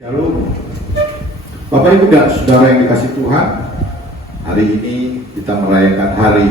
Shalom, Bapak Ibu dan Saudara yang dikasih Tuhan. Hari ini kita merayakan hari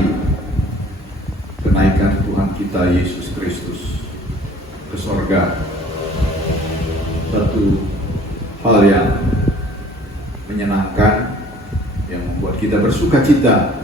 kenaikan Tuhan kita Yesus Kristus ke sorga. Satu hal yang menyenangkan, yang membuat kita bersuka cita,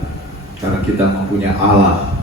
karena kita mempunyai Allah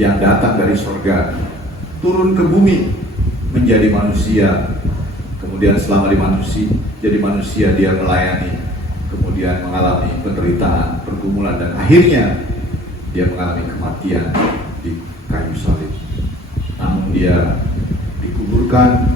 yang datang dari sorga, turun ke bumi menjadi manusia. Kemudian selama jadi manusia dia melayani, kemudian mengalami penderitaan, pergumulan, dan akhirnya dia mengalami kematian di kayu salib. Namun dia dikuburkan,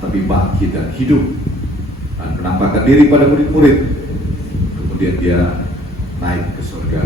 tapi bangkit dan hidup dan menampakkan diri pada murid-murid. Kemudian dia naik ke surga,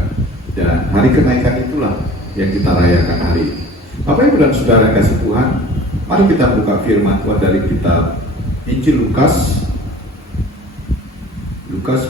dan hari kenaikan itulah yang kita rayakan hari ini. Bapak Ibu dan Saudara yang kasih Tuhan, mari kita buka firman Tuhan dari kitab Injil Lukas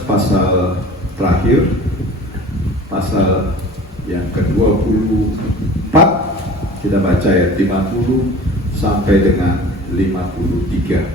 pasal terakhir, pasal yang ke-24. Kita baca ayat 50 sampai dengan 53.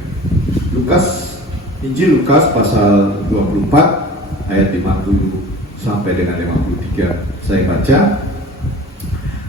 Injil Lukas pasal 24 ayat 50 sampai dengan 53. Saya baca.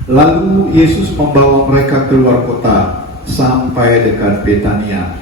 Lalu Yesus membawa mereka keluar kota sampai dekat Betania.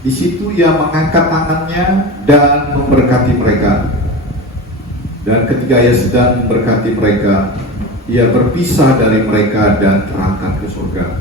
Di situ ia mengangkat tangannya dan memberkati mereka. Dan ketika ia sedang memberkati mereka, ia berpisah dari mereka dan terangkat ke surga.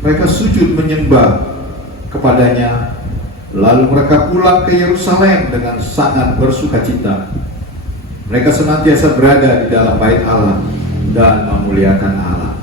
Mereka sujud menyembah kepadanya. Lalu mereka pulang ke Yerusalem dengan sangat bersukacita. Mereka senantiasa berada di dalam bait Allah dan memuliakan Allah.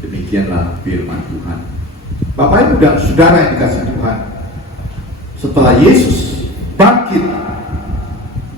Demikianlah firman Tuhan. Bapak Ibu dan Saudara yang dikasih Tuhan, setelah Yesus bangkit,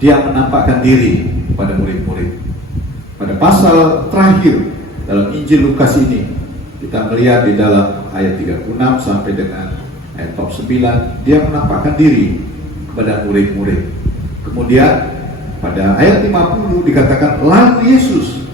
dia menampakkan diri pada murid-murid. Pada pasal terakhir dalam Injil Lukas ini, kita melihat di dalam ayat 36 sampai dengan ayat 9, dia menampakkan diri kepada murid-murid. Kemudian pada ayat 50 dikatakan, lalu Yesus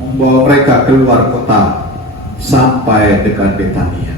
membawa mereka keluar kota sampai dekat Betania.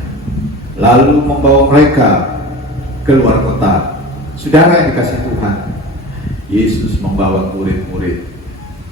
Lalu membawa mereka keluar kota. Saudara yang dikasih Tuhan, Yesus membawa murid-murid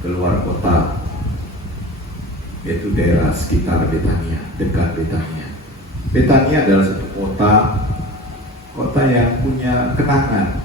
keluar kota, yaitu daerah sekitar Betania, dekat Betania. Betania adalah satu kota yang punya kenangan,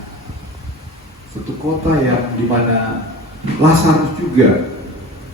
satu kota yang dimana Lazarus juga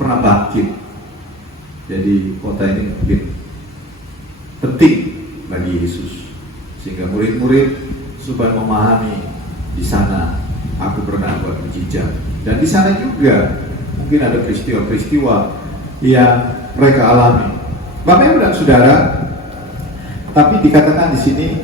pernah bangkit. Jadi kota ini mungkin penting bagi Yesus, sehingga murid-murid supaya memahami, di sana aku pernah buat mujizat, dan di sana juga mungkin ada peristiwa-peristiwa yang mereka alami. Bapak Ibu dan Saudara, tapi dikatakan di sini,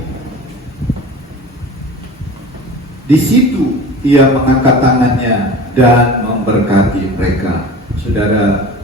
di situ ia mengangkat tangannya dan memberkati mereka. Saudara,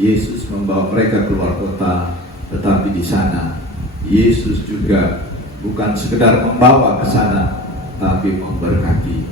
Yesus membawa mereka keluar kota, tetapi di sana Yesus juga bukan sekedar membawa ke sana, tapi memberkati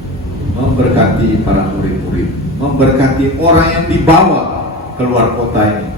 para murid-murid, memberkati orang yang dibawa keluar kota ini.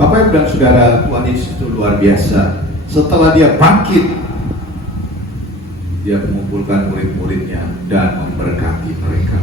Bapak Ibu dan Saudara, Tuhan Yesus itu luar biasa. Setelah dia bangkit, dia mengumpulkan murid-muridnya dan memberkati mereka.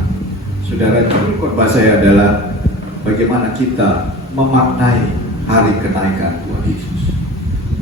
Saudara, jadi khotbah saya adalah bagaimana kita memaknai hari kenaikan Tuhan Yesus.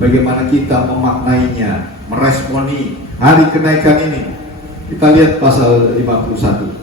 Bagaimana kita memaknainya, meresponi hari kenaikan ini. Kita lihat pasal 51,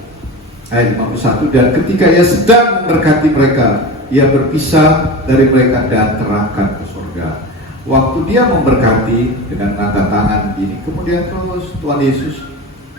ayat 51. Dan ketika ia sedang memberkati mereka, ia berpisah dari mereka dan terangkat ke surga. Waktu dia memberkati dengan angkat tangan ini, kemudian terus Tuhan Yesus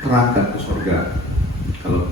terangkat ke surga. Kalau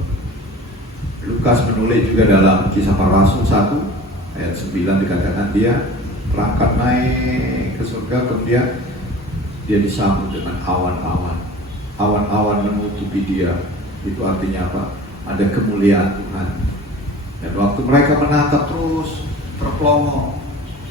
Lukas menulis juga dalam Kisah Para Rasul 1 ayat 9 dikatakan dia terangkat naik ke surga, kemudian dia disambut dengan awan-awan. Awan-awan menutupi dia. Itu artinya apa? Ada kemuliaan Tuhan. Dan waktu mereka menatap terus, terpelongo,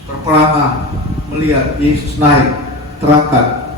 terperangah melihat Yesus naik, terangkat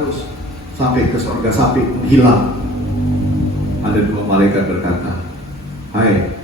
terus sampai ke surga, sampai menghilang. Ada dua malaikat berkata, hai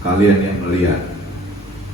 kalian yang melihat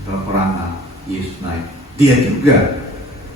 terperangah Yesus naik, dia juga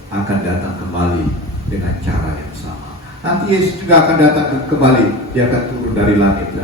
akan datang kembali dengan cara yang sama. Nanti Yesus juga akan datang kembali, dia akan turun dari langit,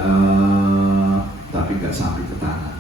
tapi nggak sampai ke tanah.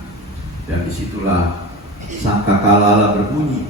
Dan disitulah sangkakala berbunyi,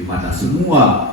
di mana semua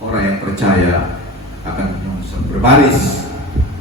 orang yang percaya akan berbaris.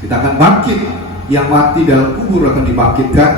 Kita akan bangkit, yang mati dalam kubur akan dibangkitkan,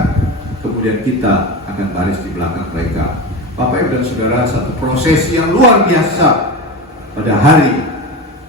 kemudian kita akan baris di belakang mereka. Bapak Ibu dan Saudara, satu prosesi yang luar biasa pada hari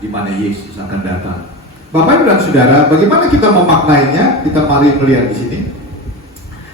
di mana Yesus akan datang. Bapak Ibu dan Saudara, bagaimana kita memaknainya? Kita mari melihat di sini.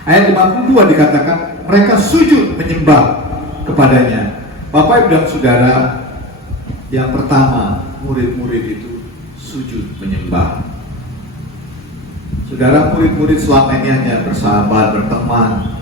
Ayat 52 dikatakan mereka sujud menyembah kepadanya. Bapak Ibu dan Saudara, yang pertama murid-murid itu sujud menyembah. Saudara, murid-murid selama ini hanya bersahabat, berteman,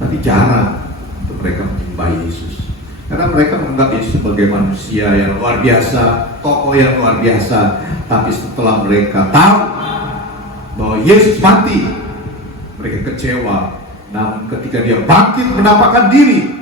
tapi jarang untuk mereka menyembah Yesus. Karena mereka menganggap Yesus sebagai manusia yang luar biasa, tokoh yang luar biasa. Tapi setelah mereka tahu bahwa Yesus mati, mereka kecewa. Namun ketika dia bangkit menampakkan diri,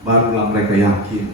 barulah mereka yakin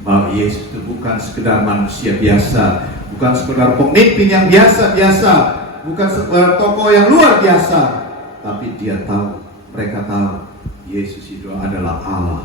bahwa Yesus itu bukan sekedar manusia biasa, bukan sekedar pemimpin yang biasa-biasa, bukan sekedar tokoh yang luar biasa, tapi dia tahu, mereka tahu Yesus itu adalah Allah.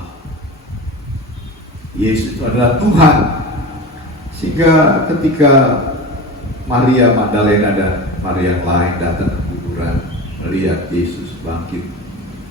Yesus itu adalah Tuhan. Sehingga ketika Maria Magdalena dan Maria yang lain datang ke kuburan, melihat Yesus bangkit,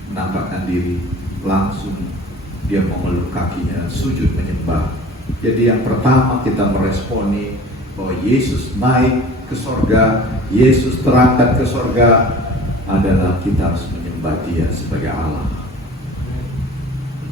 menampakkan diri, langsung dia memeluk kakinya, sujud menyembah. Jadi yang pertama kita meresponi bahwa Yesus naik ke sorga, Yesus terangkat ke sorga, adalah kita harus menyembah dia sebagai Allah.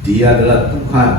Dia adalah Tuhan,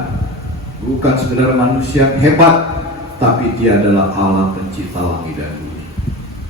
bukan sekedar manusia hebat, tapi dia adalah Allah pencipta langit dan bumi.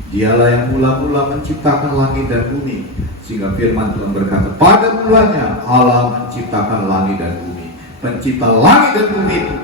Dialah yang mula-mula menciptakan langit dan bumi. Sehingga firman Tuhan berkata, pada mulanya Allah menciptakan langit dan bumi. Pencipta langit dan bumi itu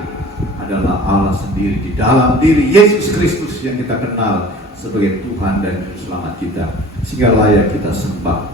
adalah Allah sendiri di dalam diri Yesus Kristus yang kita kenal sebagai Tuhan dan Juru Selamat kita. Sehingga layak kita sembah.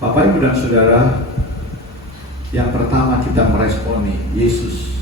Bapak Ibu dan Saudara, yang pertama kita meresponi Yesus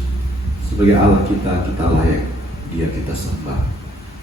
sebagai Allah kita, kita layak dia kita sembah.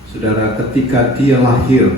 Saudara, ketika dia lahir,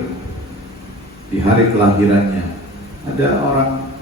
di hari kelahirannya, ada orang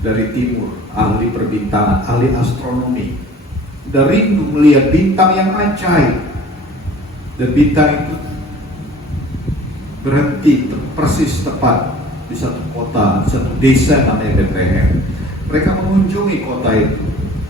dari timur, ahli perbintangan, ahli astronomi, udah rindu melihat bintang yang ajaib. Dan bintang itu berhenti persis tepat di satu kota, di satu desa namanya Bethlehem. Mereka mengunjungi kota itu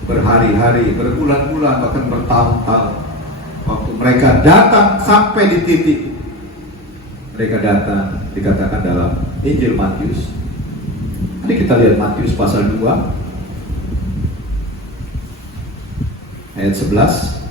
berhari-hari, berbulan-bulan, bahkan bertahun-tahun. Waktu mereka datang sampai di titik, mereka datang, dikatakan dalam Injil Matius. Mari kita lihat Matius pasal 2 ayat 11.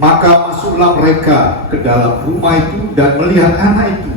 Maka masuklah mereka ke dalam rumah itu dan melihat anak itu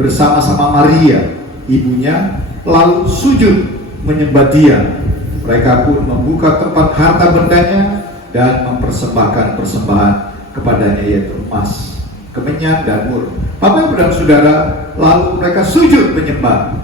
bersama-sama Maria, ibunya, lalu sujud menyembah dia. Mereka pun membuka tempat harta bendanya dan mempersembahkan persembahan kepadanya, yaitu emas, kemenyan, dan mur. Bapak Ibu dan Saudara, lalu mereka sujud menyembah.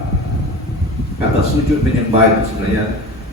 Kata sujud menyembah itu sebenarnya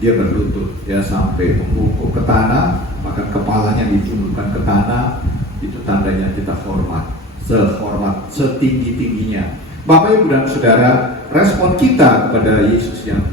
dia berlutut, dia sampai membungkuk ke tanah, maka kepalanya ditundukkan ke tanah. Itu tandanya kita hormat, sehormat, setinggi-tingginya. Bapak Ibu dan Saudara, respon kita kepada Yesus yang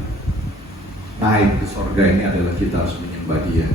naik ke sorga ini adalah kita harus menyembah dia.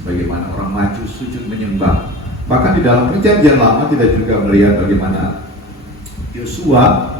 Sebagaimana orang maju sujud menyembah. Bahkan di dalam perjanjian lama kita juga melihat bagaimana Yosua,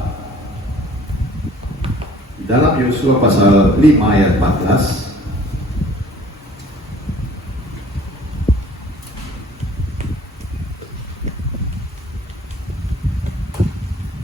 di dalam Yosua pasal 5 ayat 14,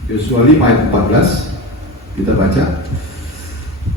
Yosua 5 ayat 14, kita baca.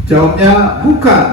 Jawabnya, bukan,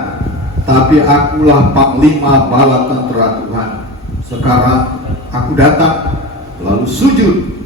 tapi akulah panglima bala tentera Tuhan. Sekarang aku datang, lalu sujud.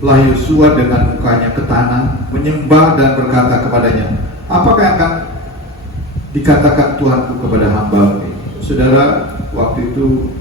Lah Yosua dengan mukanya ke tanah, menyembah dan berkata kepadanya, apakah yang akan dikatakan Tuhanku kepada hamba-Mu ini? Saudara, waktu itu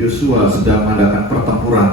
Yosua sedang mengadakan pertempuran,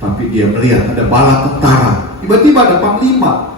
tapi dia melihat ada bala tentara. Tiba-tiba ada panglima,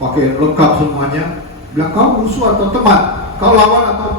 pakai lengkap semuanya, bilang, kau musuh atau teman? Kau lawan atau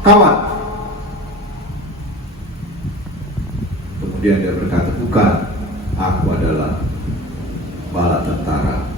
kawan? Kemudian dia berkata, bukan, aku adalah bala tentara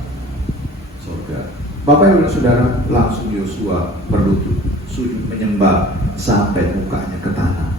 surga. Bapak Ibu dan Saudara, langsung Yosua berlutut, sujud menyembah sampai mukanya ke tanah.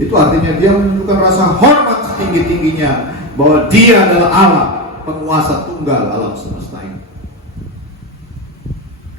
Itu artinya dia menunjukkan rasa hormat setinggi-tingginya bahwa dia adalah Allah, penguasa tunggal alam semesta ini.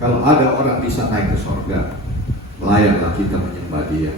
Kalau ada orang bisa naik ke surga, layaklah kita menyembah dia.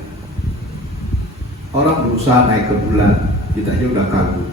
Orang berusaha naik ke bulan, kita aja udah kagum.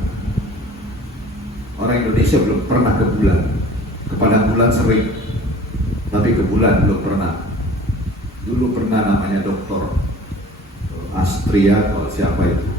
Orang Indonesia belum pernah ke bulan. Kepada bulan sering, tapi ke bulan belum pernah. Dulu pernah namanya Doktor Astria atau siapa itu,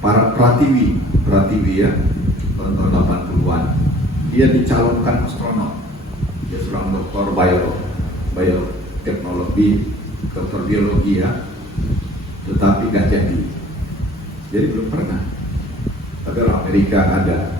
Pratiwi ya, tahun 80-an. Dia dicalonkan astronot. Dia seorang doktor bioteknologi, dokter biologi ya, tetapi gak jadi. Jadi belum pernah. Tapi orang Amerika ada,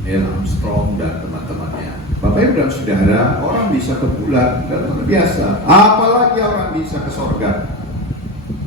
Neil Armstrong dan teman-temannya. Bapak Ibu dan Saudara, orang bisa ke bulan dan luar biasa. Apalagi orang bisa ke sorga.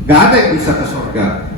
Gak ada yang bisa ke sorga.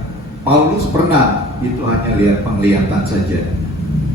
Paulus pernah, itu hanya lihat penglihatan saja.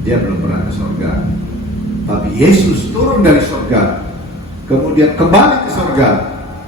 Dia belum pernah ke sorga. Tapi Yesus turun dari sorga, kemudian kembali ke sorga,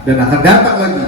dan akan datang lagi.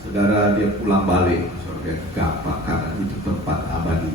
Saudara, dia pulang balik ke sorga. Gampang, karena itu tempat abadi,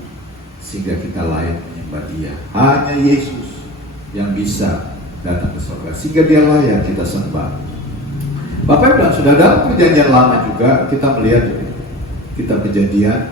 sehingga kita layak menyembah dia. Hanya Yesus yang bisa datang ke sorga, sehingga dia layak kita sembah. Bapak Ibu dan Saudara, dalam perjanjian lama juga kita melihat kitab Kejadian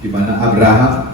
di mana Abraham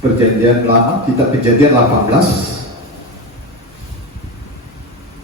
Perjanjian lama, kitab Kejadian 18.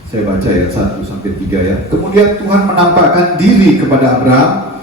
Saya baca ayat 1 sampai 3 ya. Kemudian Tuhan menampakkan diri kepada Abraham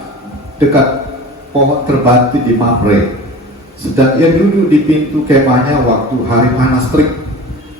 dekat pohon terbati di Mamre. Sedang ia duduk di pintu kemahnya waktu hari panas terik.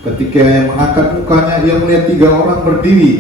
Ketika ia mengangkat mukanya, ia melihat 3 orang berdiri.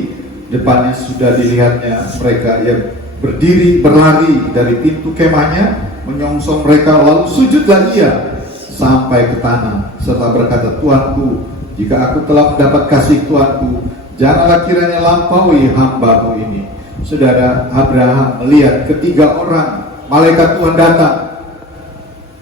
Depannya sudah dilihatnya mereka. Ia berdiri berlari dari pintu kemahnya, menyongsong mereka, lalu sujudlah ia sampai ke tanah serta berkata, Tuanku, jika aku telah mendapat kasih Tuanku, janganlah kiranya lampaui hamba-Mu ini. Saudara, Abraham melihat ketiga orang malaikat Tuhan datang.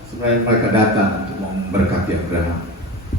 Sebenarnya mereka datang untuk memberkati Abraham.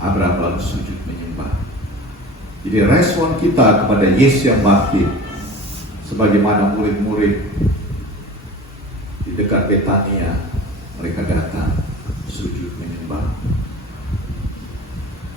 Abraham lalu sujud menyembah. Jadi respon kita kepada Yesus yang bangkit, sebagaimana murid-murid di dekat Betania, mereka datang sujud menyembah.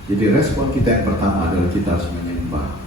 Jadi respon kita yang pertama adalah kita harus menyembah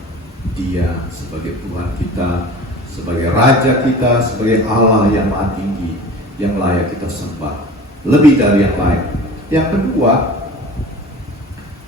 Dia sebagai Tuhan kita, sebagai Raja kita, sebagai Allah yang maha tinggi, yang layak kita sembah, lebih dari yang lain. Yang kedua,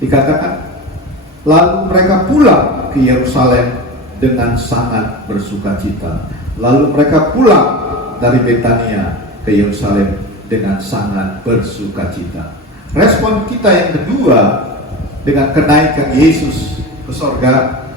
dikatakan lalu mereka pulang ke Yerusalem dengan sangat bersukacita. Lalu mereka pulang dari Betania ke Yerusalem dengan sangat bersukacita. Respon kita yang kedua dengan kenaikan Yesus ke sorga,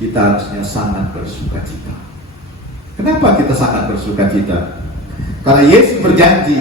kita harusnya sangat bersukacita. Kenapa kita sangat bersukacita? Karena Yesus berjanji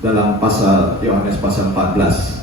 dalam pasal Yohanes pasal 14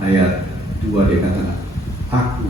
ayat 2, dia katakan, aku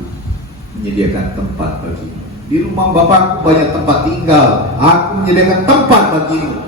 menyediakan tempat bagimu. Di rumah Bapakku banyak tempat tinggal, aku menyediakan tempat bagimu.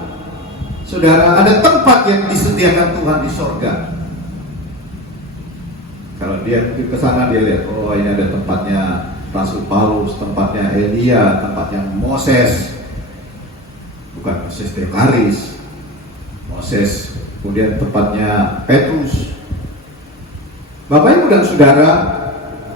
Saudara, ada tempat yang disediakan Tuhan di sorga. Kalau dia ke sana, dia lihat, oh ini ada tempatnya Rasul Paulus, tempatnya Elia, tempatnya Moses. Bukan Moses Dekaris, Moses, kemudian tempatnya Petrus. Bapak Ibu dan Saudara,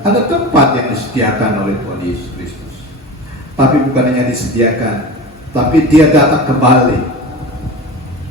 ada tempat yang disediakan oleh Tuhan Yesus Kristus. Tapi bukan hanya disediakan, tapi dia datang kembali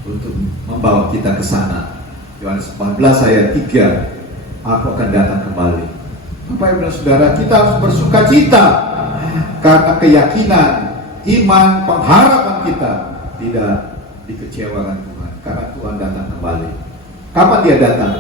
untuk membawa kita ke sana. Yohanes 14 ayat 3, aku akan datang kembali. Bapak Ibu dan Saudara, kita harus bersukacita karena keyakinan, iman, pengharapan kita tidak dikecewakan Tuhan, karena Tuhan datang kembali. Kapan dia datang?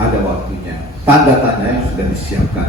ada waktunya. Tanda-tanda yang sudah disiapkan.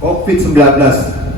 COVID-19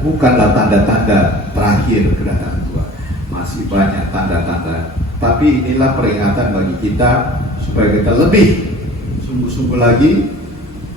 bukanlah tanda-tanda terakhir kedatangan Tuhan. Masih banyak tanda-tanda. Tapi inilah peringatan bagi kita supaya kita lebih sungguh-sungguh lagi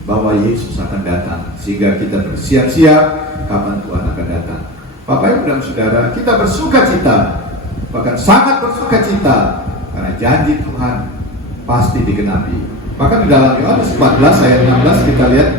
bahwa Yesus akan datang, sehingga kita bersiap-siap kapan Tuhan akan datang. Bapak Ibu dan Saudara, kita bersuka cita, bahkan sangat bersuka cita, karena janji Tuhan pasti digenapi. Maka di dalam Yohanes 14 ayat 16 kita lihat,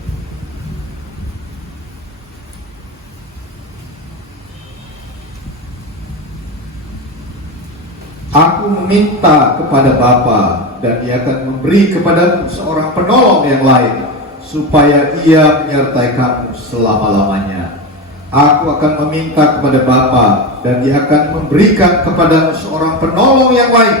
Aku meminta kepada Bapa, dan Ia akan memberi kepadamu seorang penolong yang lain, supaya Ia menyertai kamu selama-lamanya. Aku akan meminta kepada Bapa, dan Dia akan memberikan kepadamu seorang penolong yang lain,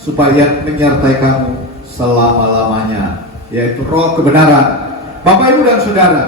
supaya Ia menyertai kamu selama-lamanya, yaitu Roh kebenaran. Bapak, Ibu, dan Saudara,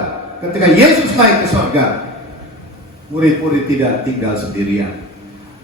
ketika Yesus naik ke surga, murid-murid tidak tinggal sendirian.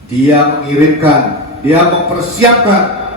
Dia mengirimkan, dia mempersiapkan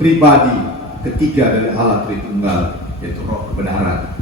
pribadi ketiga dari Allah Tritunggal, yaitu Roh kebenaran.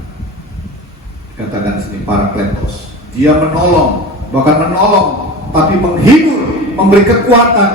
Katakan di sini Parakletos. Dia menolong, bahkan menolong, tapi menghibur, memberi kekuatan.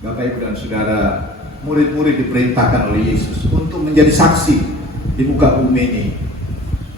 Bapak, Ibu, dan Saudara, murid-murid diperintahkan oleh Yesus untuk menjadi saksi di muka bumi ini,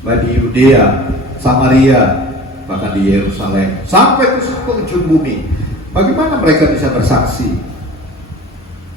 baik di Yudea, Samaria, bahkan di Yerusalem, sampai ke ujung bumi. Bagaimana mereka bisa bersaksi?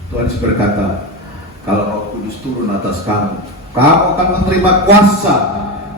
Tuhan Yesus berkata, kalau Roh Kudus turun atas kamu, kamu akan menerima kuasa,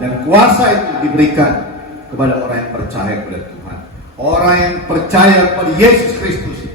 dan kuasa itu diberikan kepada orang yang percaya kepada Tuhan, orang yang percaya kepada Yesus Kristus.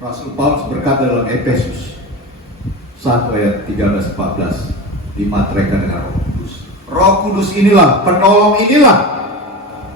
Rasul Paulus berkata dalam Efesus 1 ayat 13-14, dimateraikan dengan Roh Kudus. Roh Kudus inilah, penolong inilah,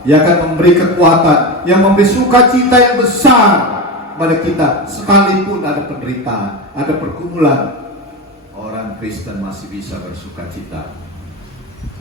Ia akan memberi kekuatan, yang memberi sukacita yang besar pada kita, sekalipun ada penderitaan, ada pergumulan. Orang Kristen masih bisa bersukacita.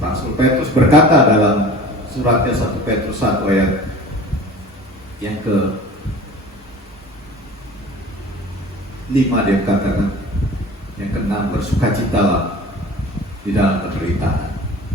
Rasul Petrus berkata dalam suratnya 1 Petrus 1 ayat yang ke-5, dia katakan, yang ke-6, bersukacitalah di dalam penderitaan.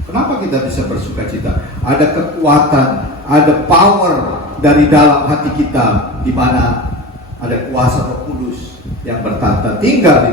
Kenapa kita bisa bersukacita? Ada kekuatan, ada power dari dalam hati kita, di mana ada kuasa Roh Kudus yang bertata tinggal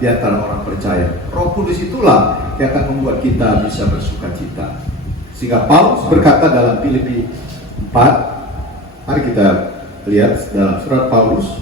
di antara orang percaya. Roh Kudus itulah yang akan membuat kita bisa bersukacita. Sehingga Paulus berkata dalam Filipi 4, mari kita lihat dalam surat Paulus,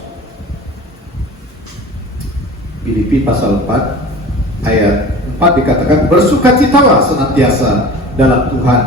Filipi pasal 4 ayat 4 dikatakan, bersukacitalah senantiasa dalam Tuhan.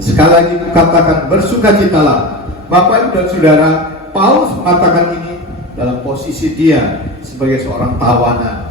Sekali lagi katakan, bersukacitalah. Bapak, Ibu, dan Saudara, Paulus mengatakan ini dalam posisi dia sebagai seorang tawanan.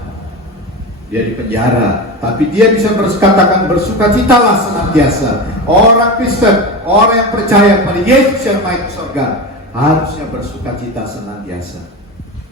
Dia di penjara, tapi dia bisa berkatakan, bersukacitalah senantiasa. Orang Kristen, orang yang percaya pada Yesus yang naik ke surga, harusnya bersukacita senantiasa.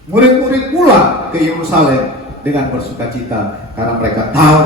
Murid-murid pulang ke Yerusalem dengan bersukacita, karena mereka tahu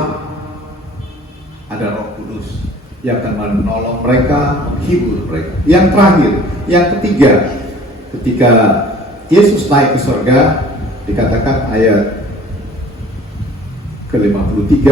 ada Roh Kudus yang akan menolong mereka, menghibur mereka. Yang terakhir, yang ketiga, ketika Yesus naik ke surga, dikatakan ayat ke-53,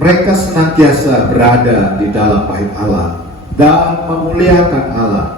mereka senantiasa berada di dalam bait Allah dan memuliakan Allah.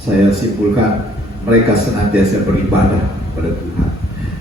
Saya simpulkan, mereka senantiasa beribadah pada Tuhan.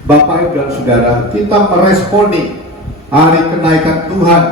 Bapak, Ibu, dan Saudara, kita meresponi hari kenaikan Tuhan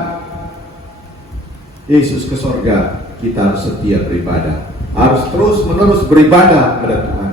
Yesus ke surga. Kita harus setia beribadah, harus terus menerus beribadah pada Tuhan.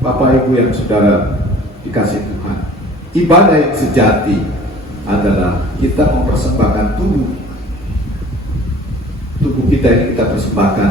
Bapak, Ibu, yang Saudara dikasih Tuhan, ibadah yang sejati adalah kita mempersembahkan tubuh kita ini, kita persembahkan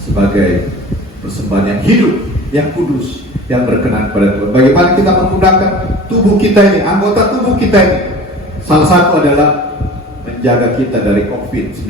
sebagai persembahan yang hidup, yang kudus, yang berkenan pada Tuhan. Bagaimana kita menggunakan tubuh kita ini, anggota tubuh kita ini? Salah satu adalah menjaga kita dari COVID-19.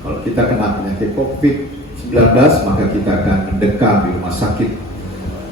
Kalau kita kena penyakit COVID-19, maka kita akan mendekam di rumah sakit.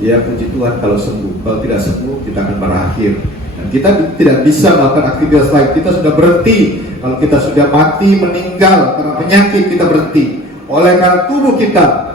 Ya, puji Tuhan kalau sembuh. Kalau tidak sembuh, kita akan berakhir. Dan kita tidak bisa melakukan aktivitas lain. Kita sudah berhenti. Kalau kita sudah mati, meninggal karena penyakit, kita berhenti. Oleh karena tubuh kita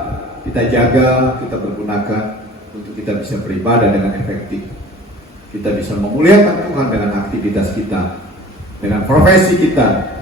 jaga, kita pergunakan untuk kita bisa beribadah dengan efektif. Kita bisa memuliakan Tuhan dengan aktivitas kita, dengan profesi kita.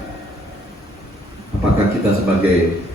Apakah kita sebagai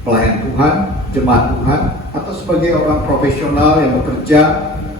pelayan Tuhan, jemaat Tuhan, atau sebagai orang profesional yang bekerja,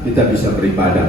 kita bisa beribadah.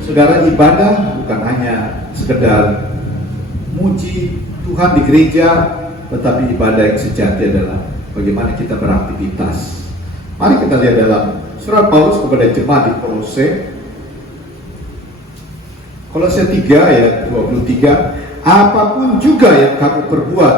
Saudara, ibadah bukan hanya sekedar muji Tuhan di gereja, tetapi ibadah yang sejati adalah bagaimana kita beraktivitas. Mari kita lihat dalam surat Paulus kepada jemaat di Kolose. Kolose 3 ayat 23, apapun juga yang kamu perbuat,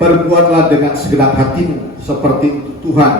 perbuatlah dengan segenap hatimu seperti untuk Tuhan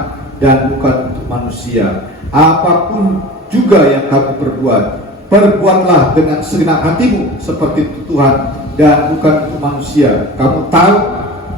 dan bukan untuk manusia. Apapun juga yang kamu perbuat, perbuatlah dengan segenap hatimu seperti untuk Tuhan dan bukan untuk manusia. Kamu tahu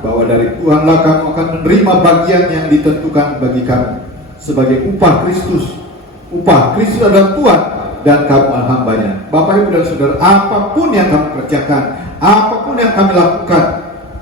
bahwa dari Tuhanlah kamu akan menerima bagian yang ditentukan bagi kamu sebagai upah Kristus. Upah Kristus adalah Tuhan dan kamu hambanya. Bapak, Ibu, dan Saudara, apapun yang kamu kerjakan, apapun yang kami lakukan,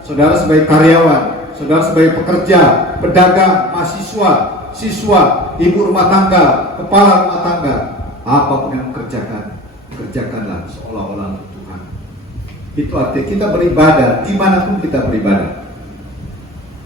saudara sebagai karyawan, saudara sebagai pekerja, pedagang, mahasiswa, siswa, ibu rumah tangga, kepala rumah tangga, apapun yang kerjakan, kerjakanlah seolah-olah untuk Tuhan. Itu artinya kita beribadah dimanapun kita beribadah.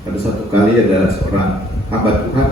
Pada satu kali ada seorang hamba Tuhan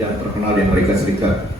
yang terkenal di Amerika Serikat.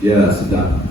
Dia sedang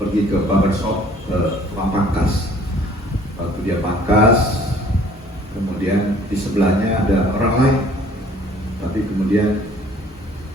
pergi ke barbershop, ke tukang pangkas. Waktu dia pangkas, kemudian di sebelahnya ada orang lain. Tapi kemudian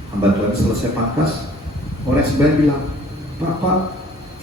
hamba Tuhan selesai pangkas, orang sebelah bilang, Pak,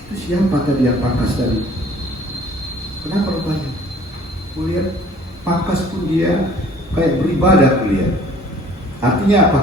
itu siapa tadi yang pangkas tadi? Kenapa rupanya? Kulihat pangkas pun dia kayak beribadah kulihat. Artinya apa?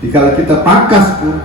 Jika kita pangkas pun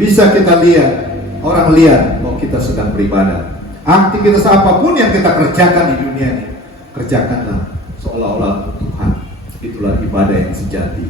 bisa kita lihat, orang lihat bahwa kita sedang beribadah. Aktivitas apapun yang kita kerjakan di dunia ini, kerjakanlah seolah-olah untuk Tuhan. Itulah ibadah yang sejati.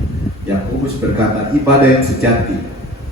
Yang Paulus berkata, ibadah yang sejati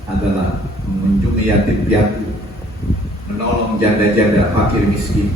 adalah mengunjungi yatim piatu, menolong janda-janda, fakir miskin.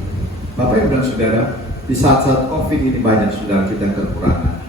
Bapak, Ibu, dan Saudara, di saat-saat COVID ini banyak saudara kita kekurangan.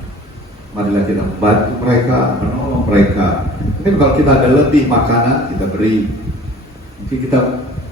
Marilah kita membantu mereka, menolong mereka. Mungkin kalau kita ada lebih makanan, kita beri. Mungkin kita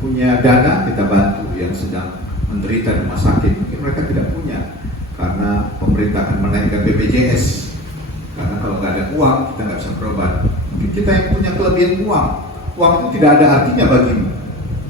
punya dana, kita bantu yang sedang menderita di rumah sakit. Mungkin mereka tidak punya, karena pemerintah akan menaikkan BPJS. Karena kalau nggak ada uang, kita nggak bisa berobat. Mungkin kita yang punya kelebihan uang itu tidak ada artinya bagimu.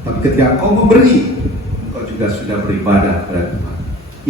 Tapi ketika kau memberi, kau juga sudah beribadah kepada Tuhan.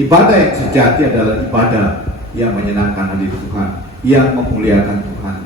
Ibadah yang sejati adalah ibadah yang menyenangkan hati Tuhan, yang memuliakan Tuhan.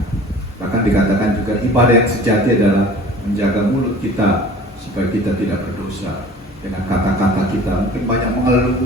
Bahkan dikatakan juga ibadah yang sejati adalah menjaga mulut kita supaya kita tidak berdosa dengan kata-kata kita. Mungkin banyak mengeluh,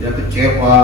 ya kecewa,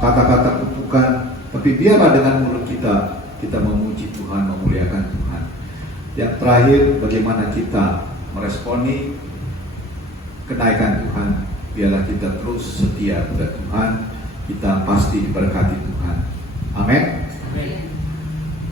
kata-kata kutukan, tapi biarlah dengan mulut kita memuji Tuhan, memuliakan Tuhan. Yang terakhir, bagaimana kita meresponi kenaikan Tuhan. Biarlah kita terus setia kepada Tuhan, kita pasti diberkati Tuhan. Amin.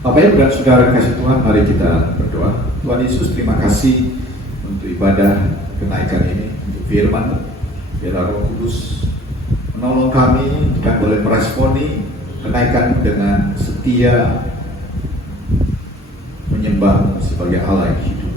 Bapak, Ibu, dan Saudara kasih Tuhan, mari kita berdoa. Tuhan Yesus, terima kasih untuk ibadah kenaikan ini, untuk firman. Biarlah Roh Kudus menolong kami, kita boleh meresponi kenaikan dengan setia menyembah sebagai Allah yang hidup.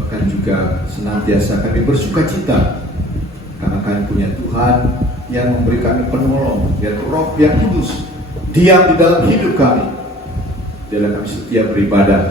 Bahkan juga senantiasa kami bersuka cita karena kami punya Tuhan yang memberi kami penolong. Biar Roh yang Kudus diam di dalam hidup kami. Biarlah kami setia beribadah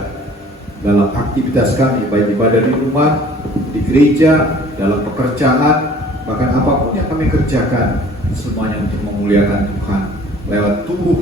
dalam aktivitas kami, baik ibadah di rumah, di gereja, dalam pekerjaan, bahkan apapun yang kami kerjakan, semuanya untuk memuliakan Tuhan. Lewat tubuh,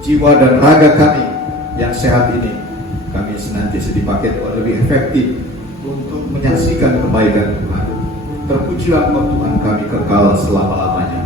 jiwa, dan raga kami yang sehat ini, kami senantiasa dipakai lebih efektif untuk menyaksikan kebaikan Tuhan. Terpujilah Engkau Tuhan, kami kekal selama-lamanya.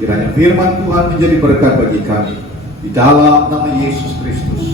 Kiranya firman Tuhan menjadi berkat bagi kami. Di dalam nama Yesus Kristus,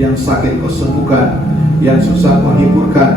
yang sakit Kau sembuhkan, yang susah Kau hiburkan,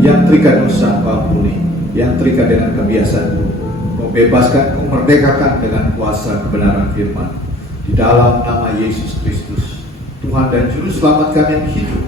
yang terikat dosa Kau ampuni, yang terikat dengan kebiasaan Kau bebaskan, Kau merdekakan dengan kuasa kebenaran firman. Di dalam nama Yesus Kristus, Tuhan dan Juru Selamat kami yang hidup,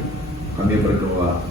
kami berdoa.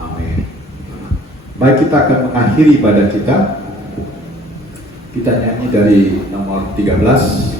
Amin. Baik, kita akan mengakhiri ibadah kita. Kita nyanyi dari nomor 13.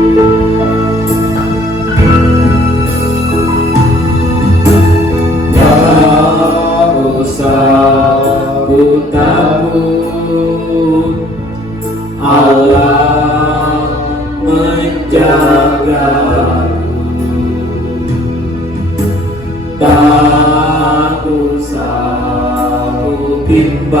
Aku sanggup bimbang,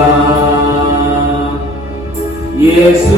Yesus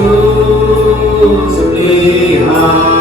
peliharaku.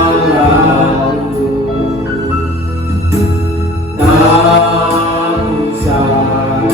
Tak usah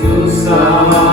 susah,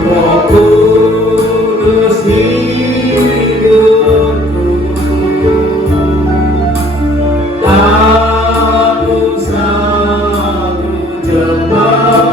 Roh Kudus hidupku. Tak usah cemas,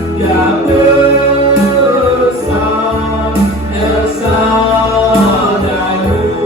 yang memberkatiku.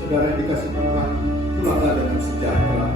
Saudara yang dikasih Tuhan, pulanglah dengan sejahtera.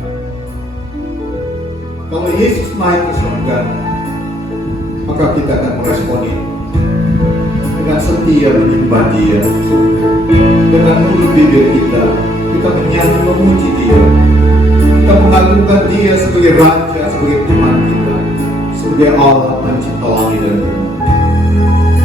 Kalau Yesus naik ke surga, maka kita akan meresponi dengan setia menyembah Dia. Dengan mulut bibir kita menyanyi memuji Dia. Kita mengagungkan Dia sebagai Raja, sebagai Tuhan kita, sebagai Allah pencipta langit dan bumi.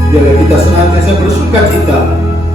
Biarlah kita senantiasa bersuka cita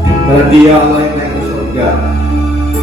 karena Dia Allah yang naik ke surga.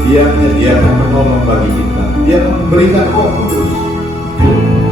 Dia menyediakan penolong bagi kita. Dia memberikan Roh Kudus,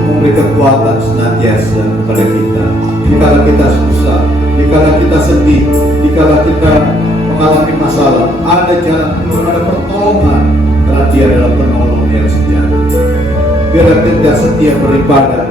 memberi kekuatan senantiasa kepada kita. Dikala kita susah, dikala kita sedih, dikala kita mengalami masalah, ada jalan keluar, ada pertolongan, karena Dia adalah penolong yang sejati. Biarlah kita setia beribadah,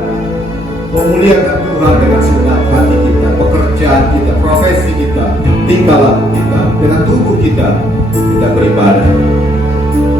memuliakan Tuhan dengan segenap hati kita, pekerjaan kita, profesi kita, tingkah laku kita, dengan tubuh kita beribadah,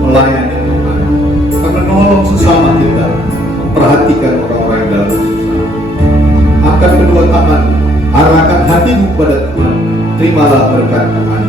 melayani Tuhan, kita menolong sesama kita, memperhatikan orang-orang yang dalam susah. Angkat kedua tangan, arahkan hatimu kepada Tuhan, terimalah berkat Tuhan.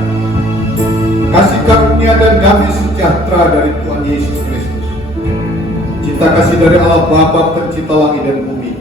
Kasih karunia dan damai sejahtera dari Tuhan Yesus Kristus, cinta kasih dari Allah Bapa pencipta langit dan bumi,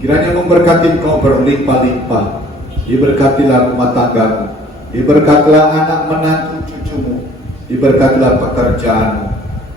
kiranya memberkati engkau berlimpah-limpah. Diberkatilah rumah tanggamu, diberkatilah anak menantu cucumu, diberkatilah pekerjaanmu,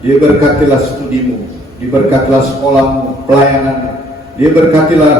diberkatilah studimu, diberkatilah sekolahmu, pelayananmu, diberkatilah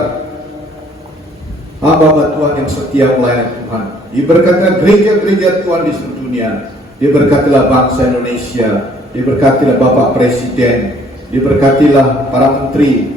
hamba Tuhan yang setia melayani Tuhan, diberkatilah gereja-gereja Tuhan di seluruh dunia, diberkatilah bangsa Indonesia, diberkatilah Bapak Presiden, diberkatilah para menteri,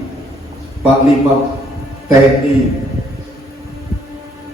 Panglima TNI,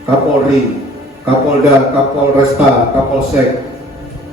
Kapolri, Kapolda, Kapolresta, Kapolsek,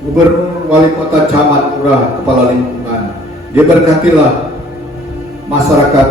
Gubernur, Wali Kota, Camat, Lurah, Kepala Lingkungan. Diberkatilah masyarakat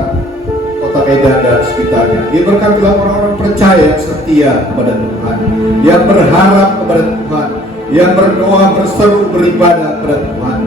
Kota Medan dan sekitarnya. Diberkatilah orang-orang percaya yang setia kepada Tuhan, yang berharap kepada Tuhan, yang berdoa, berseru, beribadah kepada Tuhan.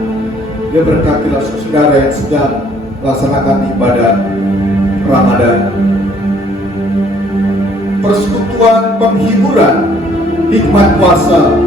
Diberkatilah saudara yang sedang melaksanakan ibadah Ramadan. Persekutuan penghiburan, hikmat puasa,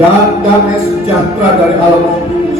dan damai sejahtera dari Allah Roh Kudus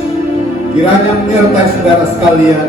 kiranya menyertai saudara sekalian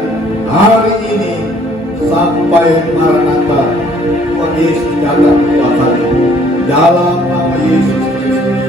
hari ini sampai Maranatha, Tuhan Yesus datang kedua kali, dalam nama Yesus Kristus.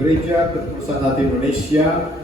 Gereja Ketulusan Hati Indonesia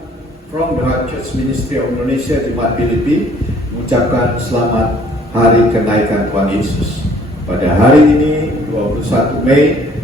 from the Church Ministry of Indonesia Jemaat Filipi mengucapkan selamat hari kenaikan Tuhan Yesus pada hari ini 21 Mei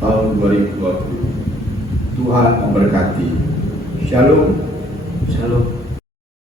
tahun 2020. Tuhan memberkati. Shalom. Shalom.